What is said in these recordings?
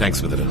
Thanks brother.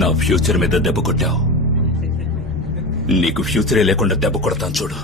నా future మీద దెబ్బ కొట్టావు, నీకు ఫ్యూచరే లేకుండా దెబ్బ కొడతాను చూడు.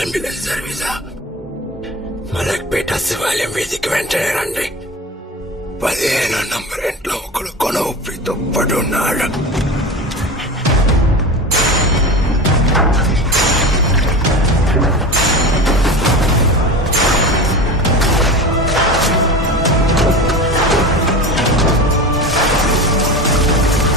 అంబులెన్స్ సర్వీసా? మలక్పేట శివాలయం వీధికి వెంటనే రండి. 15 నంబర్ ఇంట్లో ఒకడు కొన ఊపిరితో పడున్నాడు.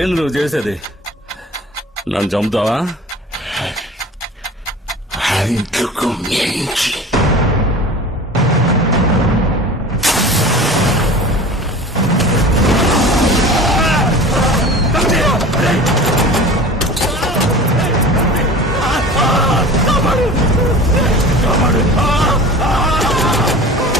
ఏం నువ్వు చేసేది? నన్ను చంపుతావా? అందుకు మించి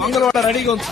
మంగళవాడ రెడీగా ఉంది.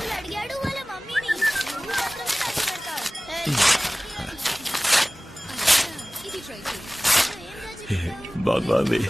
బాగుంది.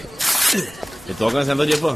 తోకస్ ఎంతో చెప్పు.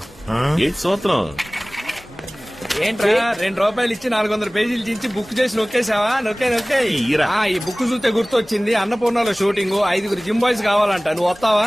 ఏంటి సూత్రం? ఏంట్రా 2 రూపాయలు ఇచ్చి 400 పేజీలు చించి బుక్ చేసి నొక్కేసావా? నొక్కే ఈ బుక్ చూస్తే గుర్తొచ్చింది, అన్నపూర్ణలో షూటింగ్, 5 జిమ్ బాయ్స్ కావాలంట. నువ్వు వస్తావా?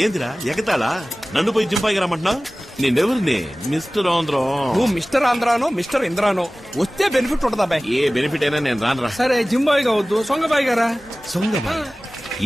ఏందిరా ఎగతాళా? నన్ను పోయి జింపాయికి రమ్మంటున్నావు? నేనెవరిని? మిస్టర్ ఆంధ్రా. నువ్వు మిస్టర్ ఆంధ్రానో మిస్టర్ ఇంద్రానో వస్తే బెనిఫిట్ ఉంటదా బాయ్? ఏ బెనిఫిట్ అయినా నేను రానురా. సరే జిమ్ బాయ్ కావద్దు, సొంగబాయ్ గారా. సొంగబాయ్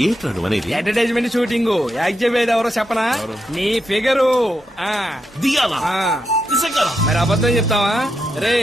ఏంట్రా నువ్వు అనేది? అడ్వర్టైజ్మెంట్ షూటింగ్ యాక్ట్ చేసేది ఎవరో చెప్పనా? నీ ఫిగరు దిగాలా? మరి అబద్ధం చెప్తావా? రే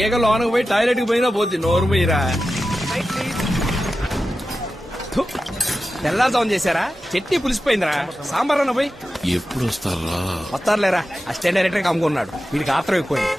ఈగ లోనకు పోయి టాయిలెట్ కి పోయినా పోద్ది, నోరు పోయిరా. తెల్లారుజామున చేశారా? చట్నీ పులిసిపోయిందిరా. సాంబార్ అన్న పోయి. ఎప్పుడు వస్తారా? వస్తారులేరా, అసిస్టెంట్ డైరెక్టర్ కమ్ముకున్నాడు, వీడికి ఆత్రం ఎక్కువైంది.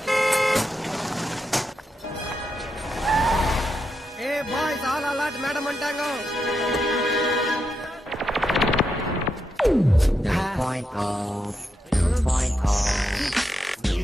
మేడం అంటాంగో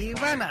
ఇవనా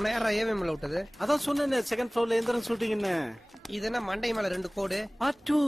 ఉన్నాయారా? ఏమేమి ఉంటది? அதான் சொன்னேன் செகண்ட் ஃப்ளோர்ல எந்திரன் ஷூட்டிங் என்ன இதென்ன மண்டை மேல 2 கோடு பாட்டு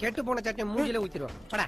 கெட்டு போன சட்டை மூஞ்சில ஊத்திடுவோம். படா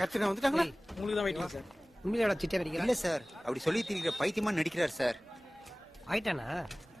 கட்சினா வந்துட்டாங்களா? உங்களுக்கு தான் வெயிட்டிங் சார். உண்மையோட சிட்டை நடிக்கிறா? இல்ல சார், அப்படி சொல்லி திரிகிற பைத்தியமா நடிக்கிறார் சார். ஆயிட்டானா?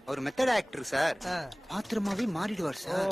அவர் மெத்தட் ஆக்டர் சார் பாத்திரமாவே மாறிடுவார் சார்.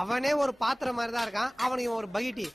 அவனே ஒரு பாத்திரம் மாதிரி தான் இருக்கான். அவனுக்கு ஒரு பகிட்டி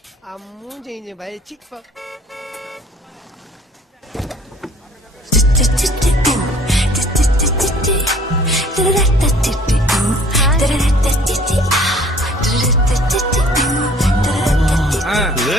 மூஞ்சி இஞ்சி பயிற்சி.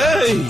ఏయ్!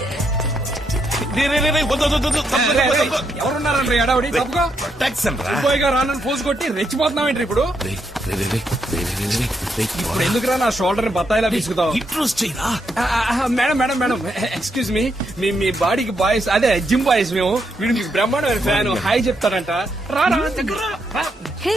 రే, రే, రే, రే, వద్దు, వద్దు, వద్దు, తప్పు, తప్పు, తప్పు. ఎవరున్నారండి ఎడావిడి తప్పుగా Protection రా. పోయిగా రానని పోసు కొట్టి రెచ్చిపోతున్నావేంటి ఇప్పుడు రే, రే, రే, రే, రే, రే, రే, రే, ఇప్పుడు ఎందుకురా నా షోల్డర్ ని బత్తాయిలా తీసుకుతావు? ఇంట్రోస్ చేయరా. Madam madam madam excuse me మీ బాడీకి బాయ్స్ అదే జిమ్ బాయ్స్ మేము వీడు మీకు బ్రహ్మాండమైన ఫ్యాన్ హాయ్ చెప్తారంట. రా రా దగ్గర రా. Hey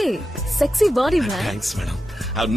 sexy body man. Thanks madam.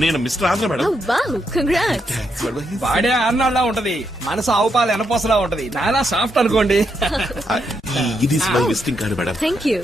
నేను mister Andhra madam. Wow congrats. Thanks madam. Body అన్నాళ్ళ ఉంటది, మనసు ఆవుపాలు ఎనపోసలా ఉంటది. నాలా సాఫ్ట్ అనుకోండి. ఇది my visiting card madam. Thank you.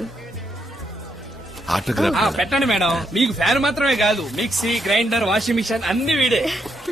Autograph పెట్టండి మేడం. మీకు ఫ్యాన్ మాత్రమే కాదు, మిక్సీ గ్రైండర్ వాషింగ్ మిషన్ అన్ని వీడే.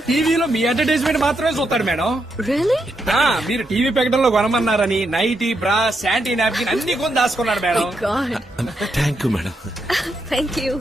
టీవీలో మీ అడ్వర్టైజ్మెంట్ మాత్రమే చూస్తాడు మేడం. రియల్లీ? మీరు టీవీ ప్రకటనలో కొనమన్నారని నైటీ బ్రా శాంటీ నాప్కిన్ అన్ని కొని దాచుకున్నాడు madam. God. Thank you madam. Thank you.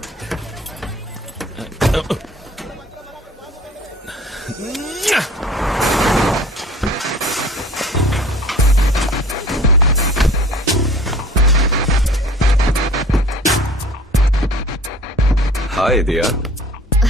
Hi Diya.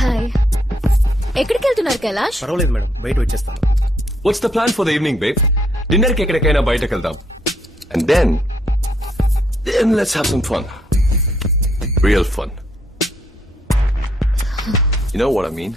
Hi. ఎక్కడికి వెళ్తున్నారు కైలాష్? పర్వాలేదు మేడం, బయట వచ్చేస్తాను. What's the plan for the evening babe? Dinner కి ఎక్కడికైనా బయటకు వెళ్దాం. And then let's have some fun. Real fun. You know what I mean?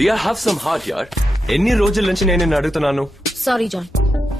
Diya have some heart యార్. ఎన్ని రోజుల నుంచి నేను నిన్ను అడుగుతున్నాను. సారీ జాన్,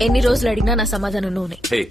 ఎన్ని రోజులు అడిగినా నా సమాధానం నూనె. Hey,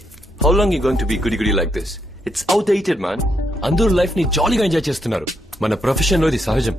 how long you going to be goody goody like this? It's outdated man. అందరూ లైఫ్ ని జాలీగా ఎంజాయ్ చేస్తున్నారు. మన ప్రొఫెషన్ లో ఇది సహజం.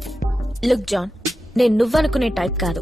లుక్ జాన్, నేను నువ్వనుకునే టైప్ కాదు.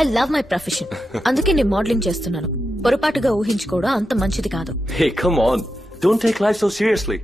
I love my profession. అందుకే నేను మోడలింగ్ చేస్తున్నాను. పొరపాటుగా ఊహించుకోవడం అంత మంచిది కాదు. Hey come on, don't take life so seriously.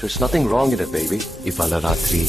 There's nothing wrong in it baby. ఇవాళ రాత్రి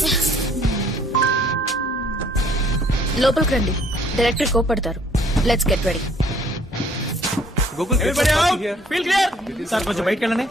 లోపలికి రండి, డైరెక్టర్ కోపడతారు. Let's get ready. సార్ కొంచెం బయటకు వెళ్ళండి.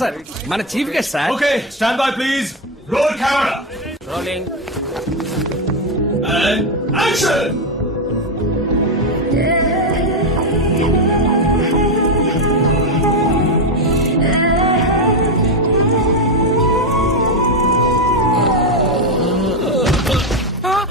సార్ మన chief guest sir. Okay stand by please. Roll camera. Rolling. Action.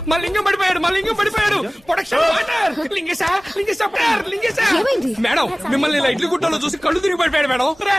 మా లింగం పడిపోయాడు. ప్రొడక్షన్ పార్ట్నర్ లింగేశా. ఏమైంది? మేడం మిమ్మల్ని ఇలా ఇడ్లీ గుట్టలో చూసి కళ్ళు తిరిగి పడిపోయాడు మేడం. రే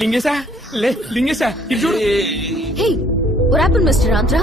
లింగేశా ఇటు చూడు. Hey what happened mister Andhra?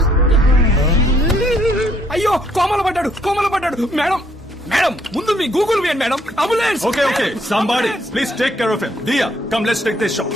అయ్యో కోమల పడ్డాడు. మేడం ముందు మీ గూగుల్ వేయండి madam. Ambulance. Okay. Somebody, please take care of him. Dia, come, let's take this shot.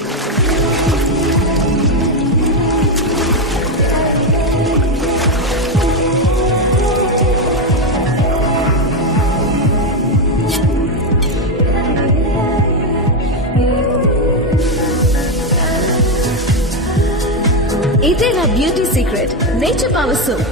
ఇదే నా beauty secret, nature power soap.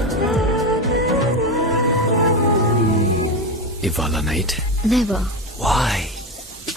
ఇవాళ night. Never. Why?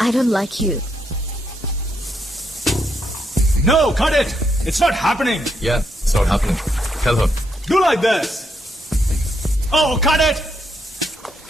I don't like you. No, cut it. It's not happening. Yeah, it's not happening. Tell her. Do like this. Oh, cut it.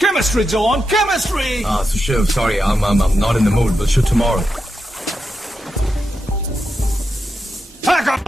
Chemistry, John. Chemistry. So Shiv, sorry, I'm not in the mood. We'll shoot tomorrow. Pack up.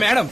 Madam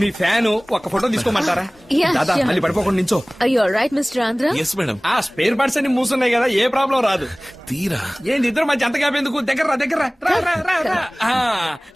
మీ fan ఒక photo తీసుకోమంటారా? Yeah, దాదా sure. మళ్ళీ పడిపోకుండా నించో. Are you alright, Mr. Andhra? Yes madam. ఆ spare parts అన్ని మూసున్నాయి కదా, ఏ ప్రాబ్లం రాదు. తీరా. ఏంది ఇద్దరు మంచి అంత కాపేందుకు? దగ్గర రా.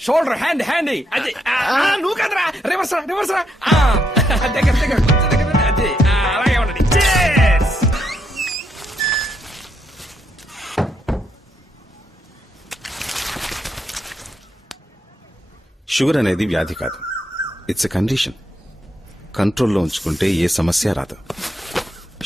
షోల్డర్ హ్యాండ్ అది నువ్వు కదరా. రివర్స్ రా. దగ్గర అది అలాగే ఉండండి. Cheers. షుగర్ అనేది వ్యాధి కాదు, ఇట్స్ ఎ కండిషన్. కంట్రోల్లో ఉంచుకుంటే ఏ సమస్య రాదు.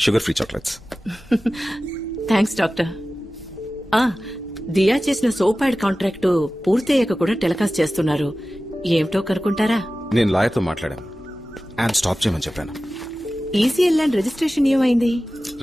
Sugar free chocolates. Thanks doctor. Diya చేసిన సోప్ యాడ్ కాంట్రాక్టు పూర్తయ్యాక కూడా టెలికాస్ట్ చేస్తున్నారు. ఏమిటో కనుకుంటారా? నేను లాయర్తో మాట్లాడాను, యాడ్ స్టాప్ చేయమని చెప్పాను. ఈసీఎల్ ల్యాండ్ రిజిస్ట్రేషన్ ఏమైంది?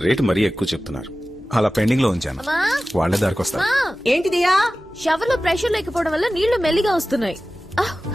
రేటు మరీ ఎక్కువ చెప్తున్నారు, అలా పెండింగ్ లో ఉంచాను. అమ్మా వాళ్లే దారికి వస్తారు. ఏంటిదియా? షవర్ లో ప్రెషర్ లేకపోవడం వల్ల నీళ్లు మెల్లిగా వస్తున్నాయి.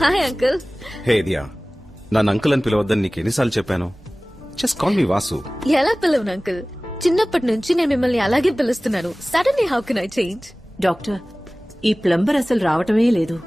Hi uncle. హే దియా, నన్ను అంకుల్ అని పిలవద్దని నీకు ఎన్నిసార్లు చెప్పాను? Just call me Vasu. ఎలా పిలవను అంకుల్, చిన్నప్పటి నుంచి నేను మిమ్మల్ని అలాగే పిలుస్తున్నాను. Suddenly how can I change? Doctor, ఈ ప్లంబర్ అసలు రావటమే లేదు.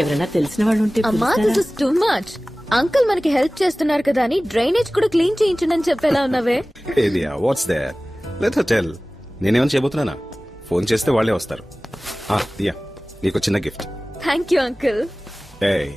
ఎవరైనా తెలిసిన వాళ్ళు ఉంటే అమ్మా పిలుస్తారా? This is too much. Uncle మనకి హెల్ప్ చేస్తున్నారు కదా అని డ్రైనేజ్ కూడా క్లీన్ చేయించండి అని చెప్పేలా ఉన్నావే. Hey Diya, what's there? Let her tell. నేనేమని చేయబోతున్నానా? ఫోన్ చేస్తే వాళ్లే వస్తారు. దియా, నీకు చిన్న గిఫ్ట్. Thank you uncle. ఏయ్,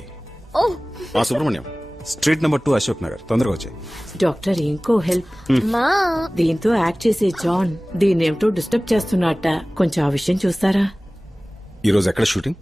ఓ సుబ్రహ్మణ్యం, స్ట్రీట్ నెంబర్ 2 అశోక్ నగర్. తొందరగా వచ్చాయి. డాక్టర్, ఇంకో హెల్ప్. మా దీంతో యాక్ట్ చేసే జాన్ దీన్నేమిటో డిస్టర్బ్ చేస్తున్నట్ట. కొంచెం ఆ విషయం చూస్తారా? ఈ రోజు ఎక్కడ shooting?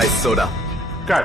Ice soda. Cut.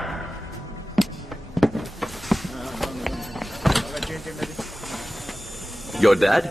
Your dad?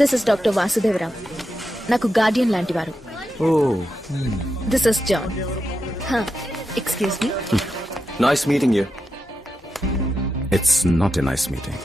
This is doctor Vasudevarao, నాకు గార్డియన్ లాంటి వారు. This is John. Excuse me. Nice meeting you. It's not a nice meeting.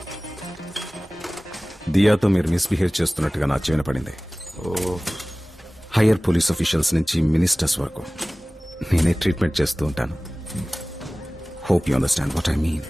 దియాతో మీరు మిస్బిహేవ్ చేస్తున్నట్టుగా నా చెవిన పడింది. హయ్యర్ పోలీస్ ఆఫీషియల్స్ నుంచి మినిస్టర్స్ వరకు నేనే ట్రీట్మెంట్ చేస్తూ ఉంటాను. Hope you understand what I mean.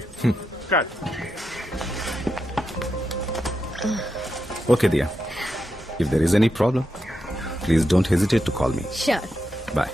Okay Diya, if there is any problem please don't hesitate to call me. Sure. Bye.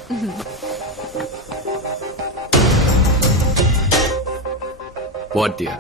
What dear?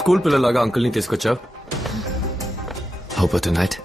School పిల్లలాగా అంకుల్ని తీసుకొచ్చావు. How about tonight?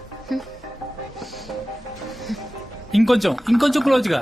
ఇంకొంచెం close గా.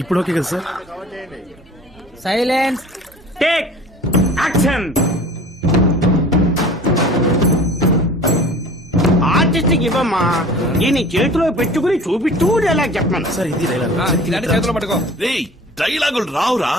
ఇప్పుడు ఓకే కదా సార్? Silence, take action. ఆర్టిస్ట్కి ఇవ్వమ్మా, దీన్ని చేతిలో పెట్టుకుని చూపిస్తూ డైలాగ్ చెప్పమను. సార్ ఇది డైలాగ్. ఇలాంటి చేతిలో పట్టుకో. రేయ్, డైలాగులు రావురా.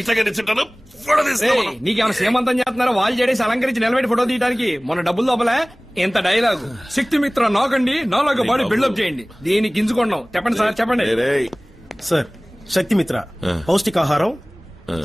ఇట్లాగే నిల్చుంటాను. ఫోటో తీస్తాను. నీకేమైనా సేమంతం చేస్తున్నారో వాళ్ళు చేసి అలంకరించి నిలబెట్టి ఫోటో తీయడానికి? మొన్న డబ్బులు లోపలే ఇంత డైలాగు. శక్తిమిత్ర నాకండి, నాలాగా బాడీ బిల్డప్ చేయండి. దీన్ని గింజుకున్నాం. చెప్పండి సార్, చెప్పండి. సార్, శక్తిమిత్ర పౌష్టికాహారం,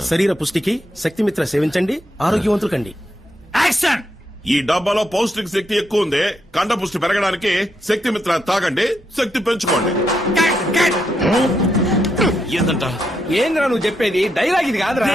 శరీర పుష్టికి శక్తిమిత్ర సేవించండి, ఆరోగ్యవంతులు కండి. యాక్షన్. ఈ డబ్బాలో పౌష్టిక శక్తి ఎక్కువ ఉంది. కండ పుష్టి పెరగడానికి శక్తి మిత్ర తాగండి, శక్తి పెంచుకోండి. ఏందంట? ఏంద్రా నువ్వు చెప్పేది? డైలాగ్ ఇది కాదురా.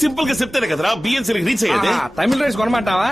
సింపుల్ గా చెప్తేనే కదరా బిఎన్సీకి రీచ్ అయ్యేది. తమిళ రైస్ కొనమంటావా?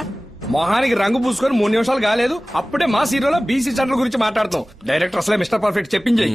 మొహానికి రంగు పూసుకొని 3 నిమిషాలు కాలేదు, అప్పుడే మా సీరియల్లో బీసీ సెంటర్ గురించి మాట్లాడుతాం. డైరెక్టర్ అసలే మిస్టర్ పర్ఫెక్ట్ చెప్పించి.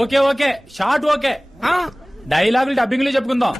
Okay short okay. డైలాగులు డబ్బింగ్ లో చెప్పుకుందాం.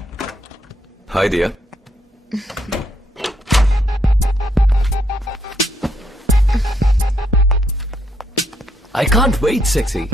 Hi dear. I can't wait, sexy.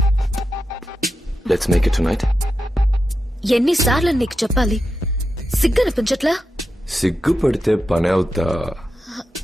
Let's make it tonight. ఎన్నిసార్లు నీకు చెప్పాలి? సిగ్గనిపించట్లా? సిగ్గుపడితే పని అవుతా.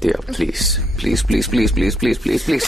Dear, please. Please, please, please, please, please, please, please.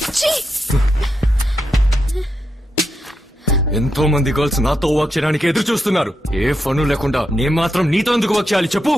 ఎంతో మంది గర్ల్స్ నాతో వర్క్ చేయడానికి ఎదురు చూస్తున్నారు. ఏ ఫను లేకుండా నేను మాత్రం నీతో ఎందుకు వర్క్ చేయాలి చెప్పు?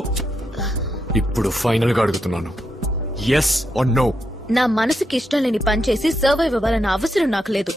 ఇప్పుడు ఫైనల్ గా అడుగుతున్నాను, ఎస్ ఆర్ నో? నా మనసుకి ఇష్టం లేని పని చేసి సర్వైవ్ అవ్వాలన్న అవసరం నాకు లేదు.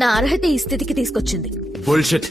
నా అర్హత ఈ స్థితికి తీసుకొచ్చింది. బుల్షిట్.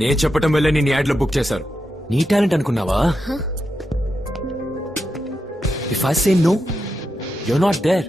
నే చెప్పటం వల్లే నేను యాడ్ లో బుక్ చేశారు. నీ టాలెంట్ అనుకున్నావా? If I say no, you not there.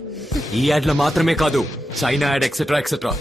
ఈ యాడ్ లో మాత్రమే కాదు, చైనా యాడ్ ఎక్సెట్రా ఎక్సెట్రా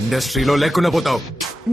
ఇండస్ట్రీలో లేకుండా పోతావు.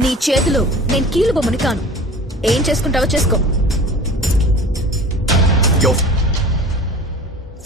నీ చేతిలో నేను కీలు బొమ్మని కాను. ఏం చేసుకుంటావో చేసుకో.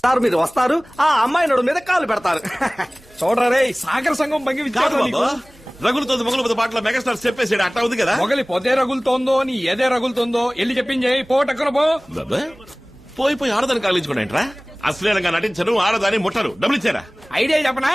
సార్ మీరు వస్తారు, ఆ అమ్మాయి నడు మీద కాలు పెడతారు. చూడరా రే, సాగర సంఘం భంగి రగులుతోంది మొగలపోతే పాటలో మెగాస్టార్ చెప్పేసాడు. అట్టా ఉంది కదా. మొగలి పొదే రగులుతోందో నీ ఏదే రగులుతోందో ఎల్లి చెప్పించే. పోటక్కన పో. పోయి ఆడదాన్ని కాలించుకోండి. అశ్లీలంగా నటించను, ఆడదాన్ని ముట్టరు. డబ్బులు ఇచ్చారా? ఐడియా చెప్పనా?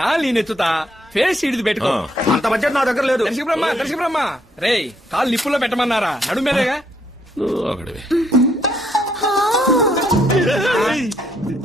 కాలు నేను ఎత్తుతా, ఫేస్ ఇడిది పెట్టుకో. అంత బడ్జెట్ నా దగ్గర లేదు. దర్శక బ్రహ్మ రే, కాలు నిప్పుల్లో పెట్టమన్నారా? నడుమేదేగా.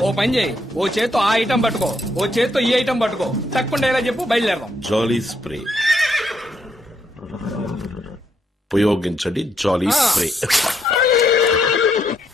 ఓ పని చేయి, ఓ చేత్తో ఆ ఐటమ్ పట్టుకో, ఓ చేత్తో ఈ ఐటమ్ పట్టుకో. తక్కువ ఎలా చెప్పు, బయలుదేరదాం. జాలీ స్ప్రే ఉపయోగించండి. జాలీ స్ప్రే.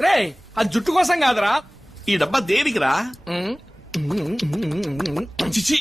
రే, అది జుట్టు కోసం కాదురా. ఈ డబ్బా దేనికిరా? చిచి,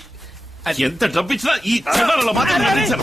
ఎంత డబ్బు ఇచ్చినా ఈ చండాలలో మాత్రం నటించరు.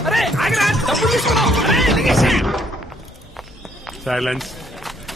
Silence.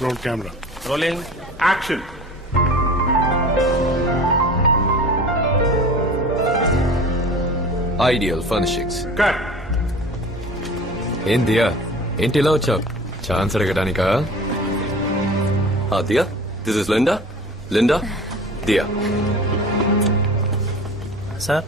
Roll camera. Rolling. Action. Ideal furnishings. Cut. ఏం దియా, ఏంటి ఇలా వచ్చావు? ఛాన్స్ అడగడానికా? Diya, this is Linda. Linda, Diya. Sir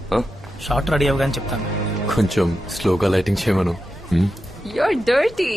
shot ready అవ్వగానే చెప్తాను. కొంచెం స్లోగా లైటింగ్ చేయమను. You're dirty.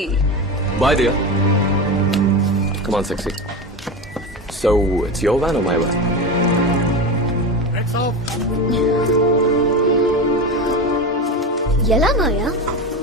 Bye, dear. Come on, sexy. So, it's your van or my van? ఎలా మాయా?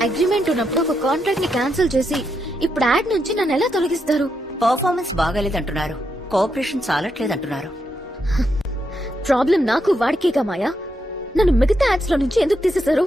అగ్రిమెంట్ ఉన్నప్పుడు ఒక కాంట్రాక్ట్ ని క్యాన్సిల్ చేసి ఇప్పుడు యాడ్ నుంచి నన్ను ఎలా తొలగిస్తారు? పర్ఫార్మెన్స్ బాగాలేదంటున్నారు, కోఆపరేషన్ చాలట్లేదంటున్నారు. ప్రాబ్లం నాకు వాడికేగా మాయా. నన్ను మిగతా యాడ్స్ లో నుంచి ఎందుకు తీసేశారు?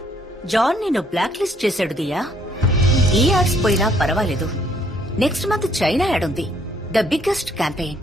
జాన్ నిన్ను బ్లాక్ లిస్ట్ చేశాడు దియా. ఈ యాడ్స్ పోయినా పర్వాలేదు, నెక్స్ట్ మంత్ చైనా యాడ్ ఉంది, ద బిగ్గెస్ట్ క్యాంపెయిన్.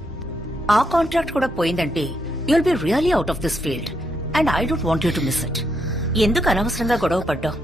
ఆ కాంట్రాక్ట్ కూడా పోయిందంటే you'll be really out of this field and I don't want you to miss it. ఎందుకు అనవసరంగా గొడవ పడ్డావు?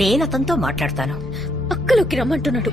నేను అతనితో మాట్లాడతాను. అక్కలోకి రమ్మంటున్నాడు.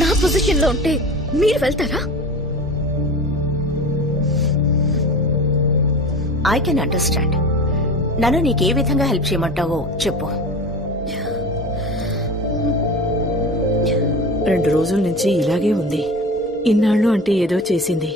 నా పొజిషన్ లో ఉంటే మీరు వెళ్తారా? I can understand. నన్ను నీకే విధంగా హెల్ప్ చేయమంటావో చెప్పు. 2 రోజుల నుంచి ఇలాగే ఉంది. ఇన్నాళ్ళు అంటే ఏదో చేసింది.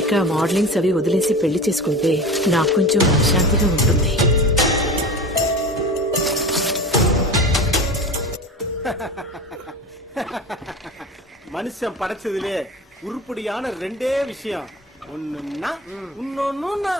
ఇక మోడలింగ్స్ అవి వదిలేసి పెళ్లి చేసుకుంటే నాకు కొంచెం మనశ్శాంతిగా ఉంటుంది. மனுஷன் படைச்சதுலே உருப்படியான 2 விஷயம். ஒண்ணுன்னா இன்னொன்னு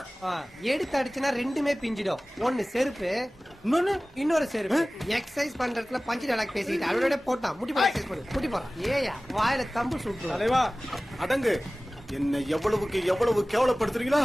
எடுத்து அடிச்சுனா ரெண்டுமே பிஞ்சிடும். ஒன்னு செருப்பு, இன்னொரு செருப்பு. எக்ஸசைஸ் பண்றதுல பஞ்சு டயலாக் பேசிட்டு அதோட போட்டான். முட்டி போட எக்ஸசைஸ் பண்ணு. முட்டி போறான். ஏயா வாயில தம்பு சுட்டு. தலைவா அடங்கு. என்ன எவ்வளவுக்கு எவ்வளவு கேவலப்படுத்துறீங்களா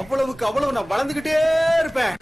அவ்வளவுக்கு அவ்வளவு நான் வளர்ந்துகிட்டே இருப்பேன்.